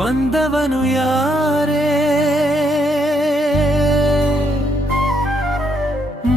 ಬಂದವನು ಯಾರೇ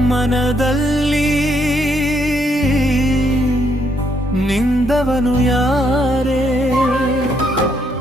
ಮನದಲ್ಲಿ ನಿಂದವನು ಯಾರೇ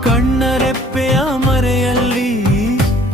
ಕಣ್ಣರೆಪ್ಪೆಯ ಮರೆಯಲ್ಲಿ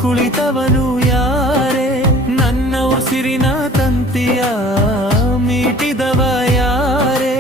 ಕುಳಿತವನು ಯಾರೇ ನನ್ನ ಉಸಿರಿನ ತಂತಿಯ ಮೀಟಿದವ ಯಾರೇ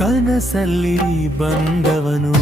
ಕನಸಲ್ಲಿ ಬಂದವನು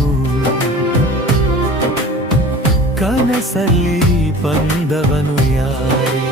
ಕನಸಲ್ಲಿ ಬಂದವನು ಯಾರೇ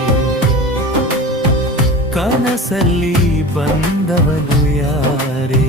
ಕನಸಲ್ಲಿ ಬಂದವನು ಯಾರೇ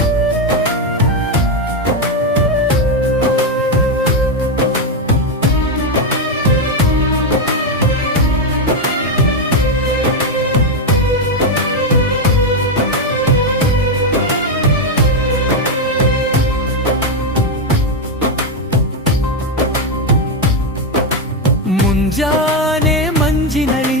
ಮುಂಜಾನೆ ಮಂಜಿನಳಿ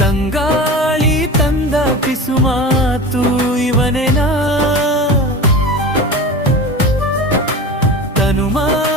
ತಂಗಾಳಿ ತಂದ ಪಿಸುಮಾತು ಇವನೆನಾ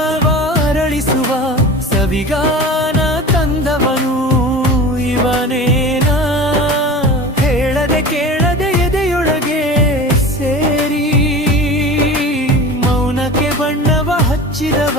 ತನುಮಾರಳಿಸುವ ಸವಿಗಾನ ತಂದವನು ಇವನೇನಾ ಹೇಳದೆ ಕೇಳದೆ ಎದೆಯೊಳಗೆ ಸೇರಿ ಮೌನಕ್ಕೆ ಬಣ್ಣವ ಹಚ್ಚಿದವ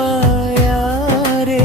ಯಾರೇ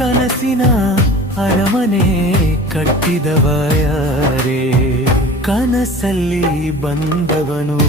ಕನಸಿನ ಅರಮನೆ ಕಟ್ಟಿದವ ಯಾರೇ ಕನಸಲ್ಲಿ ಬಂದವನು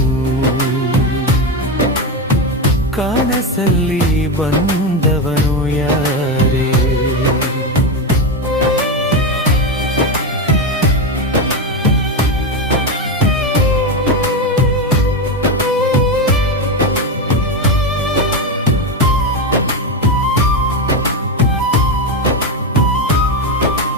ಕನಸಲ್ಲಿ ಬಂದವನು ಯಾರೇ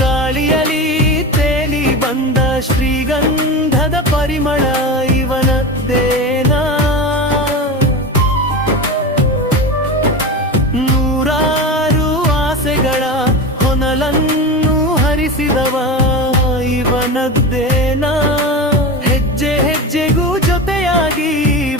ಗಾಳಿಯಲ್ಲಿ ತೇಲಿ ಬಂದ ಶ್ರೀಗಂಧದ ಪರಿಮಳ ಇವನದ್ದೇನಾ ನೂರಾರು ಆಸೆಗಳ ಹೊನಲನ್ನು ಹರಿಸಿದವ ಇವನದ್ದೇನಾ ಹೆಜ್ಜೆ ಹೆಜ್ಜೆಗೂ ಜೊತೆಯಾಗಿ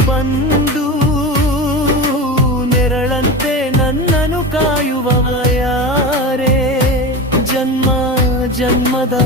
ಬಂದು ನೆರಳಂತೆ ನನ್ನನ್ನು ಕಾಯುವವ ಯಾರೇ ಜನ್ಮ ಜನ್ಮದ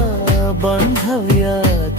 ಬಾಂಧವ್ಯ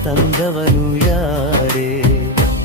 ತಂದವನು ಯಾರೇ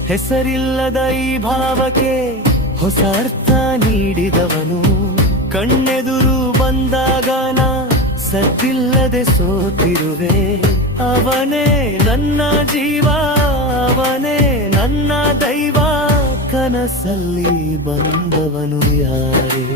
ಹೆಸರಿಲ್ಲದ ಈ ಭಾವಕ್ಕೆ ಹೊಸ ಅರ್ಥ ನೀಡಿದವನು ಕಣ್ಣೆದುರು ಬಂದಾಗ ನಾ ಸದ್ದಿಲ್ಲದೆ ಸೋತಿರುವೆ ಅವನೇ ನನ್ನ ಜೀವ ಅವನೇ ನನ್ನ ದೈವ ಕನಸಲ್ಲಿ ಬಂದವನು ಯಾರೇ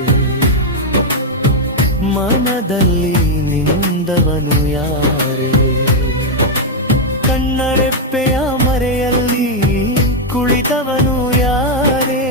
ಮನದಲ್ಲಿ ನಿಂದವನು ಯಾರೇ ಕಣ್ಣರೆಪ್ಪೆಯ ಮರೆಯಲ್ಲಿ ಕುಳಿತವನು ಯಾರೇ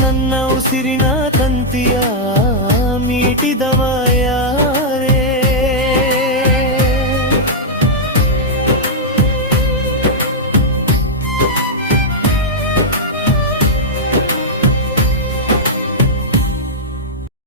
ನನ್ನ ಉಸಿರಿನ ತಂತಿಯ